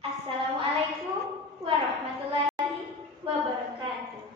Assalamualaikum warahmatullahi wabarakatuh.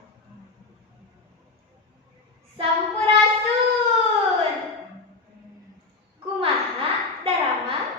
Sampurasun. Kumaha darama?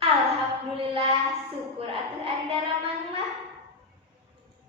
Alhamdulillah syukur atuh ari daramang mah.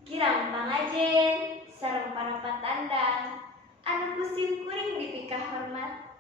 Girang pangajen sareng para patandang anu kusim kuring dipikah hormat.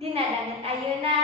Dina danget ayeuna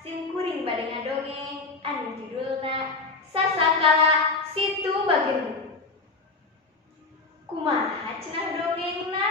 sim kuring bade ngadongeng anu judulna Sasakala Situ Bagendit. Kumaha cenah dongengna?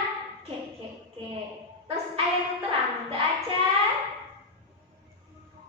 Tos aya nu terang teu acan?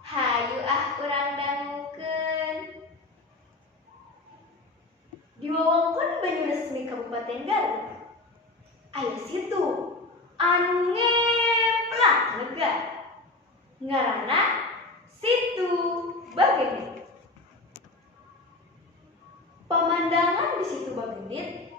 Hayu urang dangukeun. Di wewengkon Banyuresmi Kabupaten Garut aya situ anu ngeplak lega. Ngaranna Situ Bagendit. Pemandangan di Situ Bagendit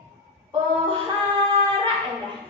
ohara endah.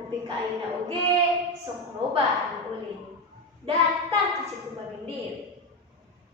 Nepi ka ayeuna oge sok loba anu ulin datang ke Situ Bagendit.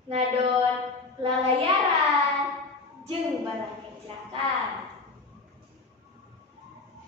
Ngadon lalayaran jeung balakecrakan.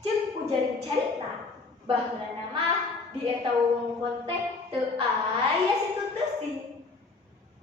Ceuk ujar carita baheula mah di eta wewengkon teh teu aya situ teuing.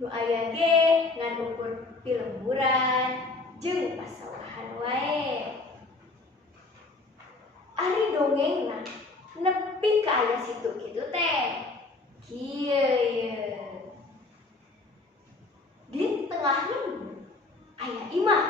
Nu aya ge ngan ukur pilemburan jeung pasawahan wae. Ari dongengna nepi ka aya situ kitu teh. Kieu di tengah lembur aya imah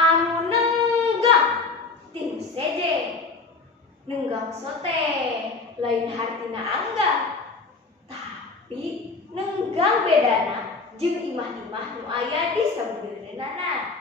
anu nenggang tinu seje. Nenggang sote lain hartina angga, tapi nenggang bedana jeung imah-imah nu aya di sabeureunana.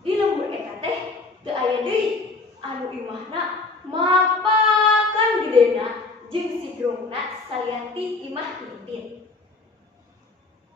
Di lembur eta teh teu aya deui anu imahna mapakan gedena jeung sigrongna salianti imah titit.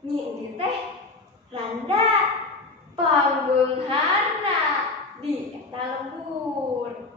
Nyi ieu teh randa pangbeungharna di eta lembur.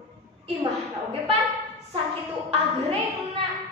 Imahna oge pan sakitu agrengna.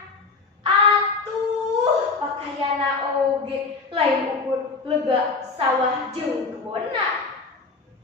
Atuh pakaiana oge lain ukur lega sawah jeung kebonna.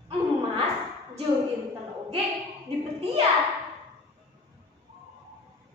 Emas jeung inten oge dipetian.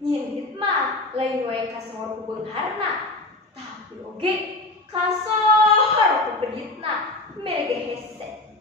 Nyindit mah lain wae kasohor ku beungharna, tapi oge kasohor ku peditna merege hese.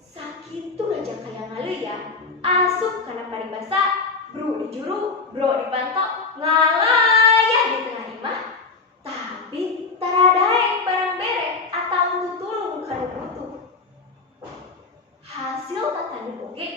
Sakitu aja kaya ngaleuya asup kana paribasa, bro di juru, bro di pantok, ngalayah di tengah imah, tapi taradaeng barang bere atau tutulung kana butuh. Hasil tatani oge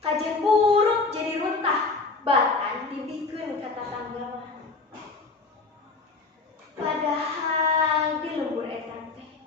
kajen buruk jadi runtah, batan dibikeun ka tatangga mah. Padahal di lembur eta teh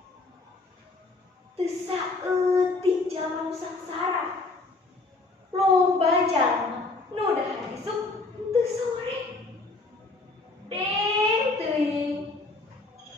teu saeutik jalma nu sangsara. Loba jalma nu dahar isuk teu sore. Deng teuing.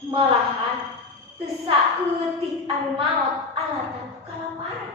Malahan teu saeutik anu maot alatan kalaparan.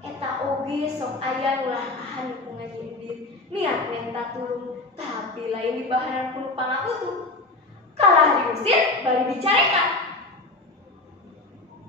Eta oge sok aya nu lalahan ku nganyindit niat menta tulung, tapi lain dibaharan ku pangaputuh. Kalah diusir bari dicarekan.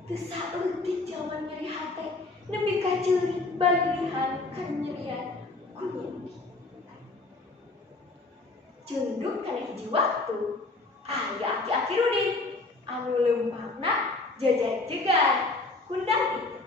Teu saeutik jalma nyeri hate nepi ka ceurit balilihan kanyerian ku nyindit. Ceunduk kana hiji waktu aya aki-aki Rudin anu leumpangna jajar jegan kundang itu.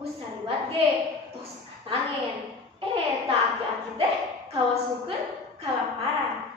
Ku saliwat ge tos katangen. Eta aki-aki teh kawasukeun kalaparan.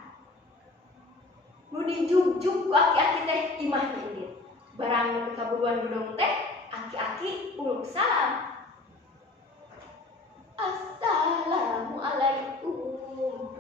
Nu dijugjug ku aki-aki teh imah nyindit. Barang nepi kaburuan gedong teh aki-aki uluk salam. Assalamualaikum.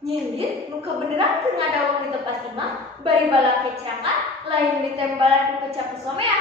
Nyindit nu kabeneran keur ngadawong di tempat imah bari balakecrakan lain ditembalan ku kecap somea.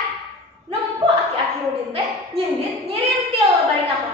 Nempo aki-aki Rudin teh nyindit nyirintil bari ngapa.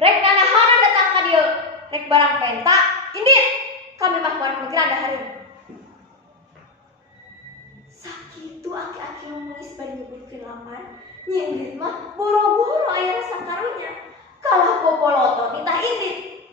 Rek nanahauna datang ka dieu? Rek barang penta, indit. Kami mah kuarek mikiran dahareun. Sakitu aki-aki ngemis bari nyebutkeun lapan, nyindit mah boro-boro aya rasa karunya. Kalah popolotot titah indit.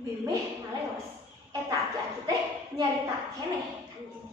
memeh maleos. Eta aki-aki teh nyarita keneh anjeun.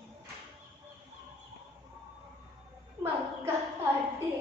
Mangka ade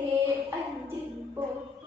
anjeun poho,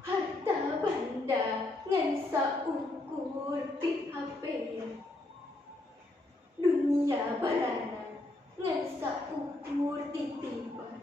harta banda ngan saukur ti hapean. Dunia barana ngan saukur titipan.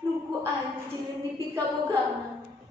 Nuku anjeun nepi ka boga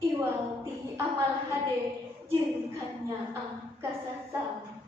iwal ti amal hade jeung kanyaang kasasama.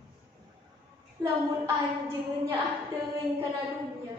Lamun anjeun nyaah teuing kana dunya,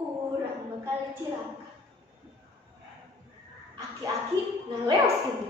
urang bakal cilaka. Aki-aki ngaleos kitu.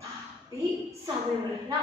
Tapi samemehna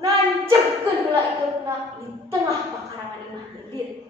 nancepkeun heula ikeutna di tengah pakarangan imah Nyindit.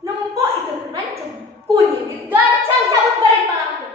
Nempo ikeut nancep ku Nyindit gancang cabut bari palangkeun.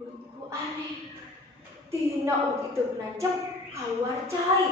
Begitu aneh. Tina ikeut nancep kaluar cai.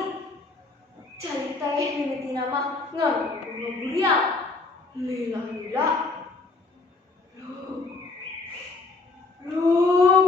Cai teh mimitina mah nganu ngaburiang. Lila-lila. Loh,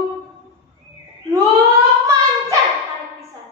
mancan tarik pisan.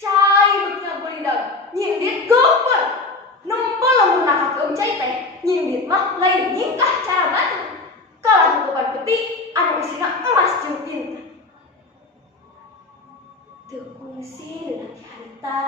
Cai beuki ngagolidag. Nyindit gombal. Nempel lamun nakakeun cai teh, Nyindit mah lain nyingkah cara batu. Kalah hukuman peti anu isina emas jeung intan. Teu kungsi deunang ti harita,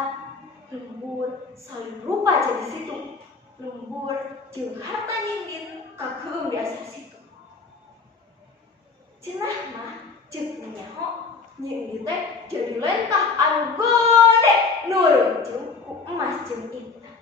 lembur saling rupa jadi situ. Lembur jeung harta Nyindit kakeum di asa situ. Cenah mah ceuk nyaho Nyindit teh jadi lentah anu gede nurun jeung ku emas jeung intan.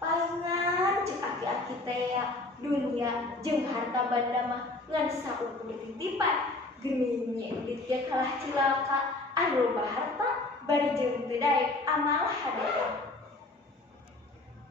Palingan ceuk aki-aki teh dunia jeung harta banda mah ngan saukur titipan. Geuning Nyindit ge kalah cilaka anu loba harta bari jeung teu daek amal hade.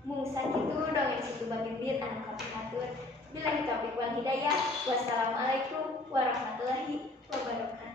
Mung sakitu dongeng si Tuba Gendit anu kapitatur. Billahi taufiq wal hidayah. Wassalamualaikum warahmatullahi wabarakatuh.